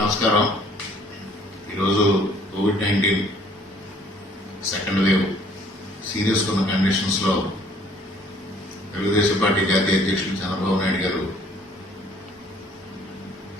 నమస్కారం. ఈరోజు COVID-19 second wave serious ఉన్న కండిషన్స్ లో తెలుగుదేశం పార్టీ జాతీయ అధ్యక్షులు చంద్రబాబు నాయుడు గారు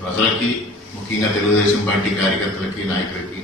ప్రజలకి, ముఖ్యంగా తెలుగుదేశం పార్టీ కార్యకర్తలకి, నాయకులకి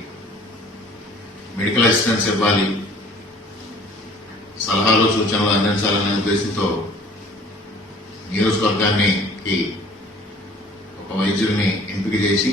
మెడికల్ అసిస్టెన్స్ ఇవ్వాలి, సలహాలు సూచనలు అందించాలనే ఉద్దేశంతో నియోజకవర్గానికి ఒక వైద్యుల్ని ఎంపిక చేసి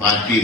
పార్టీ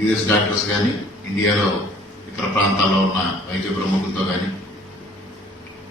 యుఎస్ డాక్టర్స్ కానీ, ఇండియాలో ఇతర ప్రాంతాల్లో ఉన్న వైద్య ప్రముఖులతో కానీ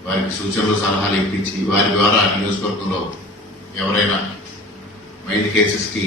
వారికి సూచనలు సలహాలు ఇప్పించి వారి ద్వారా నియోజకవర్గంలో ఎవరైనా మైల్డ్ కేసెస్ కి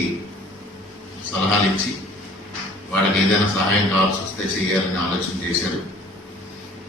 సలహాలు ఇచ్చి వాళ్ళకి ఏదైనా సహాయం కావాల్సి వస్తే చేయాలని ఆలోచన చేశారు.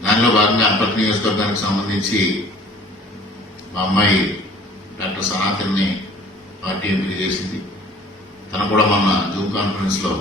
దానిలో భాగంగా అంపర్తి నియోజకవర్గానికి సంబంధించి మా అమ్మాయి డాక్టర్ సనాతన్ని పార్టీ ఎంపిక చేసింది. తను కూడా మొన్న జూమ్ కాన్ఫరెన్స్ లో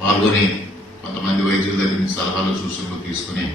పాల్గొని కొంతమంది వైద్యుల దగ్గర నుంచి సలహాలు సూచనలు తీసుకుని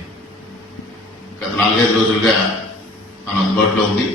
గత 4-5 రోజులుగా మన అందుబాటులో ఉంది.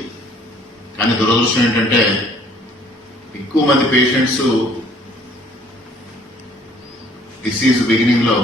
కానీ దురదృష్టం ఏంటంటే ఎక్కువ మంది పేషెంట్స్ డిసీజ్ బిగినింగ్ లో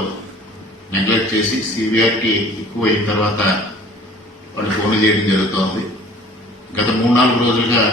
నెగ్లెక్ట్ చేసి సివియారిటీ ఎక్కువ అయిన తర్వాత వాళ్ళు ఫోన్లు చేయడం జరుగుతోంది. గత 3-4 రోజులుగా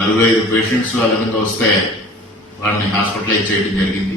45 పేషెంట్స్ ఆ విధంగా వస్తే వాళ్ళని హాస్పిటలైజ్ చేయడం జరిగింది.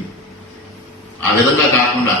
ఆ విధంగా కాకుండా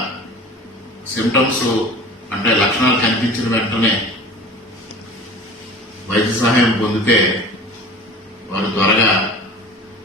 సిమ్టమ్స్ అంటే లక్షణాలు కనిపించిన వెంటనే వైద్య సహాయం పొందితే వారు త్వరగా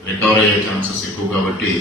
రికవర్ అయ్యే ఛాన్సెస్ ఎక్కువ కాబట్టి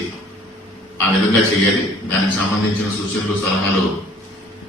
ఆ విధంగా చేయాలి. దానికి సంబంధించిన సూచనలు, సలహాలు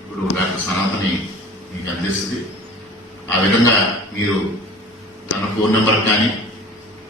ఇప్పుడు డాక్టర్ సనాతని మీకు అందిస్తుంది. ఆ విధంగా మీరు తన ఫోన్ నెంబర్ కానీ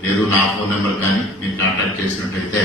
లేదు నా ఫోన్ నెంబర్ కానీ మీరు కాంటాక్ట్ చేసినట్టయితే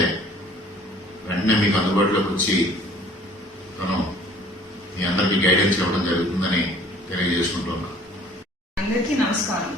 వెంటనే మీకు అందుబాటులోకి వచ్చి తను మీ అందరికీ గైడెన్స్ ఇవ్వడం జరుగుతుందని తెలియజేసుకుంటున్నాను. అందరికీ నమస్కారం.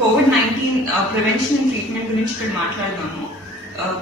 కోవిడ్-19 ప్రివెన్షన్ అండ్ ట్రీట్మెంట్ గురించి ఇక్కడ మాట్లాడదాము.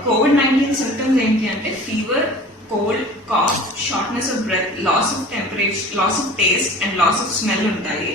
కోవిడ్-19 సిమ్టమ్స్ ఏంటి అంటే fever, cold, cough, shortness of breath, loss of temperature, loss of taste and loss of smell ఉంటాయి.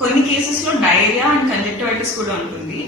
కొన్ని కేసెస్ లో డయేరియా అండ్ కంజక్టివైటిస్ కూడా ఉంటుంది.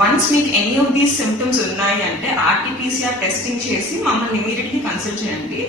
వన్స్ మీకు ఎనీ ఆఫ్ దీస్ సిమ్టమ్స్ ఉన్నాయి అంటే ఆర్టీపీసీఆర్ టెస్టింగ్ చేసి మమ్మల్ని ఇమీడియట్లీ కన్సల్ట్ చేయండి.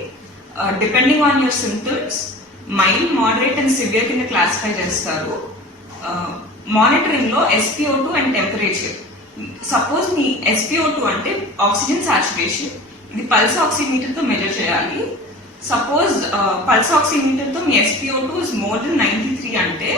Depending on your symptoms mild, moderate and severe కింద క్లాసిఫై చేస్తారు. మానిటరింగ్ లో SpO2 అండ్ టెంపరేచర్. సపోజ్ మీ SpO2 అంటే ఆక్సిజన్ సాచురేషన్, ఇది పల్స్ ఆక్సిమీటర్ తో మెజర్ చేయాలి. సపోజ్ పల్స్ ఆక్సిమీటర్ తో మీ SpO2 ఇస్ మోర్ దెన్ 93 అంటే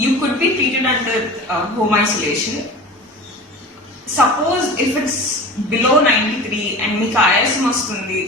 you could be treated under home isolation. Suppose if it's below 93 and మీకు ఆయాసం వస్తుంది,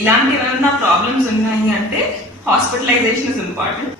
ఇలాంటి ఏమైనా ప్రాబ్లమ్స్ ఉన్నాయి అంటే హాస్పిటలైజేషన్ ఇస్ ఇంపార్టెంట్.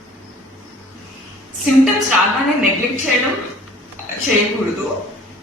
సిమ్టమ్స్ రాగానే నెగ్లెక్ట్ చేయకూడదు.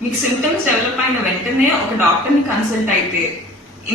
మీకు సిమ్టమ్స్ డెవలప్ అయిన వెంటనే ఒక డాక్టర్ ని కన్సల్ట్ అయితే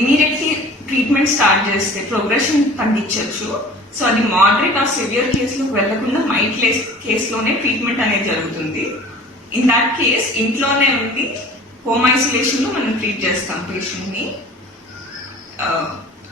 ఇమీడియట్లీ ట్రీట్మెంట్ స్టార్ట్ చేస్తే ప్రోగ్రెషన్ తగ్గించవచ్చు. సో అది మోడరేట్ ఆర్ సివియర్ కేసులోకి వెళ్లకుండా మైల్డ్ కేసులోనే ట్రీట్మెంట్ అనేది జరుగుతుంది. ఇన్ దాట్ కేస్ ఇంట్లోనే ఉండి హోమ్ ఐసోలేషన్ లో మనం ట్రీట్ చేస్తాం పేషెంట్ ని.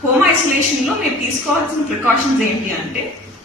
హోమ్ ఐసోలేషన్ లో మీరు తీసుకోవాల్సిన ప్రికాషన్స్ ఏంటి అంటే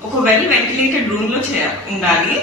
ఒక వెల్ వెంటిలేటెడ్ రూమ్ లో ఉండాలి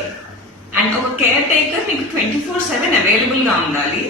అండ్ ఒక కేర్ టేకర్ మీకు 24/7 అవైలబుల్ గా ఉండాలి.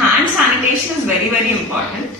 Hand sanitation is very very important.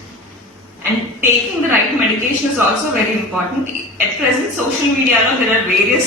And taking the right medication is also very important. At present, social media, there are various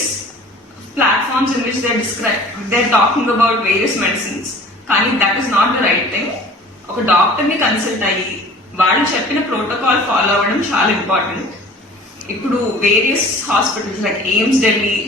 platforms in which they're talking about various medicines. Kani, that is not the right thing. ఒక doctor ని consult అయ్యి వాళ్ళు చెప్పిన protocol follow అవ్వడం చాలా important. ఇప్పుడు various hospitals like AIIMS Delhi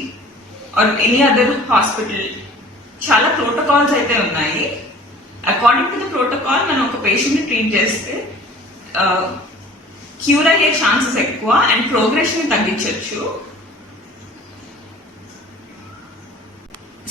or any other hospital చాలా protocols అయితే ఉన్నాయి. అకార్డింగ్ టు ద ప్రోటోకాల్ మనం ఒక పేషెంట్ ని ట్రీట్ చేస్తే క్యూర్ అయ్యే ఛాన్సెస్ ఎక్కువ అండ్ ప్రోగ్రెషన్ ని తగ్గించవచ్చు.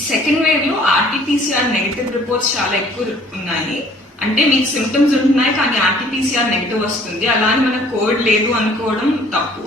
సెకండ్ వేవ్ లో ఆర్టీపీసీఆర్ నెగటివ్ రిపోర్ట్స్ చాలా ఎక్కువ ఉన్నాయి. అంటే మీకు సిమ్టమ్స్ ఉంటున్నాయి కానీ ఆర్టీపీసీఆర్ నెగటివ్ వస్తుంది. అలానే మనకు కోవిడ్ లేదు అనుకోవడం తప్పు.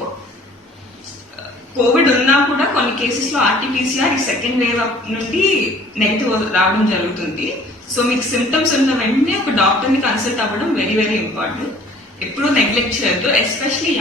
కోవిడ్ ఉన్నా కూడా కొన్ని కేసెస్ లో ఆర్టీపీసీఆర్ ఈ సెకండ్ వేవ్ నుండి నెగటివ్ రావడం జరుగుతుంది. సో మీకు సిమ్టమ్స్ ఉన్న వెంటనే ఒక డాక్టర్ ని కన్సల్ట్ అవ్వడం వెరీ వెరీ ఇంపార్టెంట్. ఎప్పుడూ నెగ్లెక్ట్ చేయొద్దు. ఎస్పెషలీ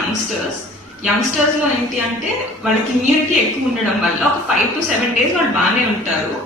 యంగ్స్టర్స్ లో ఏంటి అంటే వాళ్ళకి ఇమ్యూనిటీ ఎక్కువ ఉండడం వల్ల ఒక 5 to 7 days వాళ్ళు బాగానే ఉంటారు.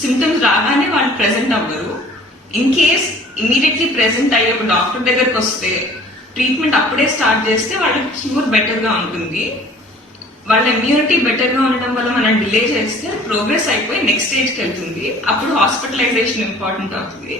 సిమ్టమ్స్ రాగానే వాళ్ళు ప్రెజెంట్ అవ్వరు. ఇన్ కేస్ ఇమీడియట్లీ ప్రెసెంట్ అయ్యి ఒక డాక్టర్ దగ్గరకు వస్తే ట్రీట్మెంట్ అప్పుడే స్టార్ట్ చేస్తే వాళ్ళకి క్యూర్ బెటర్ గా ఉంటుంది. వాళ్ళ ఇమ్యూనిటీ బెటర్ గా ఉండడం వల్ల మనం డిలే చేస్తే ప్రోగ్రెస్ అయిపోయి నెక్స్ట్ స్టేజ్కి వెళ్తుంది. అప్పుడు హాస్పిటలైజేషన్ ఇంపార్టెంట్ అవుతుంది.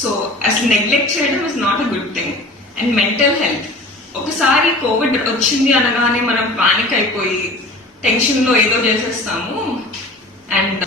సో అసలు నెగ్లెక్ట్ చేయడం is not a good thing. And mental health, ఒకసారి కోవిడ్ వచ్చింది అనగానే మనం పానిక్ అయిపోయి టెన్షన్ లో ఏదో చేసేస్తాము. అండ్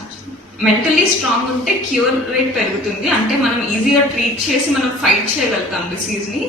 మెంటల్లీ స్ట్రాంగ్ ఉంటే క్యూర్ రేట్ పెరుగుతుంది. అంటే మనం ఈజీగా ట్రీట్ చేసి మనం ఫైట్ చేయగలుగుతాం డిసీజ్ ని.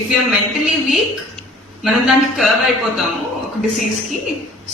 ఇఫ్ యూఆర్ మెంటలీ వీక్ మనం దానికి కర్వ్ అయిపోతాము ఒక డిసీజ్ కి.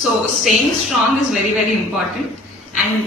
So staying strong is very very important. And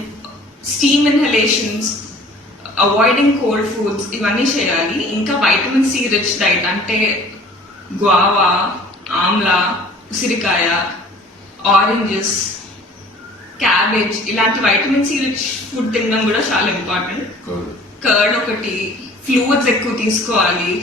steam inhalations, avoiding cold foods ఇవన్నీ చేయాలి. ఇంకా వైటమిన్ సి రిచ్ డైట్ అంటే గ్వావా, ఆమ్లా, ఉసిరికాయ, ఆరెంజెస్, క్యాబేజ్ ఇలాంటి వైటమిన్ సి రిచ్ ఫుడ్ తినడం కూడా చాలా ఇంపార్టెంట్. కర్డ్ ఒకటి, ఫ్లూయిడ్స్ ఎక్కువ తీసుకోవాలి.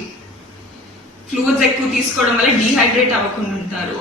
ఫ్లూయిడ్స్ ఎక్కువ తీసుకోవడం వల్ల డీహైడ్రేట్ అవ్వకుండా ఉంటారు.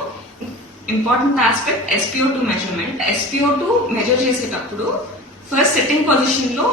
Important aspect SpO2 measurement. SpO2 measure చేసేటప్పుడు ఫస్ట్ సిట్టింగ్ పొజిషన్ లో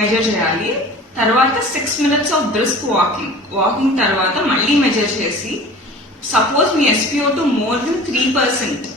మెజర్ చేయాలి. తర్వాత 6 minutes ఆఫ్ బ్రిస్క్ వాకింగ్ తర్వాత మళ్ళీ మెజర్ చేసి సపోజ్ మీ SpO2 మోర్ దెన్ 3%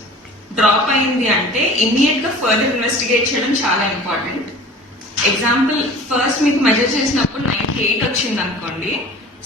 డ్రాప్ అయింది అంటే ఇమీడియట్ గా ఫర్దర్ ఇన్వెస్టిగేట్ చేయడం చాలా ఇంపార్టెంట్. ఎగ్జాంపుల్, ఫస్ట్ మీకు మెజర్ చేసినప్పుడు 98 వచ్చింది అనుకోండి,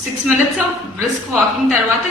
6 minutes ఆఫ్ బ్రిస్క్ వాకింగ్ తర్వాత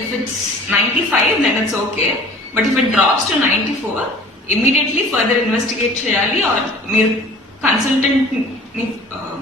if it's 95 then it's okay. But if it drops to 94 immediately further investigate చేయాలి. ఆర్ మీరు కన్సల్టెంట్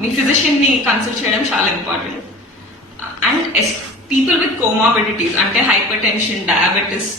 మీ ఫిజిషియన్ ని కన్సల్ట్ చేయడం చాలా important. And people with comorbidities అంటే హైపర్ టెన్షన్, డయాబెటిస్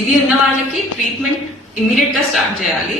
ఇవి ఉన్న వాళ్ళకి ట్రీట్మెంట్ ఇమీడియట్ గా స్టార్ట్ చేయాలి.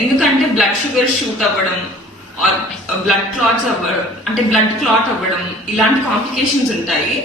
ఎందుకంటే బ్లడ్ షుగర్ షూట్ అవ్వడం ఆర్ బ్లడ్ క్లాట్స్ అవ్వడం అంటే బ్లడ్ క్లాట్ అవ్వడం ఇలాంటి కాంప్లికేషన్స్ ఉంటాయి.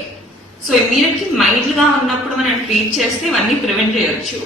సో ఇమీడియట్ గా మైల్డ్ గా ఉన్నప్పుడు మనం ట్రీట్ చేస్తే ఇవన్నీ ప్రివెంట్ చేయొచ్చు.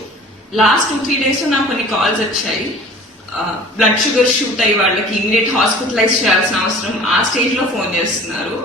లాస్ట్ 2-3 days లో నాకు కొన్ని కాల్స్ వచ్చాయి. బ్లడ్ షుగర్ షూట్ అయ్యి వాళ్ళకి ఇమీడియట్ హాస్పిటలైజ్ చేయాల్సిన అవసరం, ఆ స్టేజ్ లో ఫోన్ చేస్తున్నారు.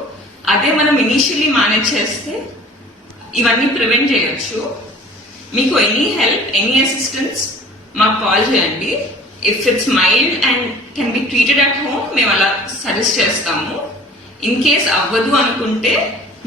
అదే మనం ఇనీషియల్లీ మేనేజ్ చేస్తే ఇవన్నీ ప్రివెంట్ చేయొచ్చు. మీకు ఎనీ హెల్ప్, ఎనీ అసిస్టెన్స్ మాకు కాల్ చేయండి. If it's mild and can be treated at home మేము అలా సజెస్ట్ చేస్తాము. ఇన్ కేస్ అవ్వదు అనుకుంటే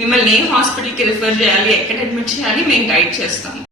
మిమ్మల్ని ఏ హాస్పిటల్కి రిఫర్ చేయాలి, ఎక్కడ అడ్మిట్ చేయాలి మేము గైడ్ చేస్తాము.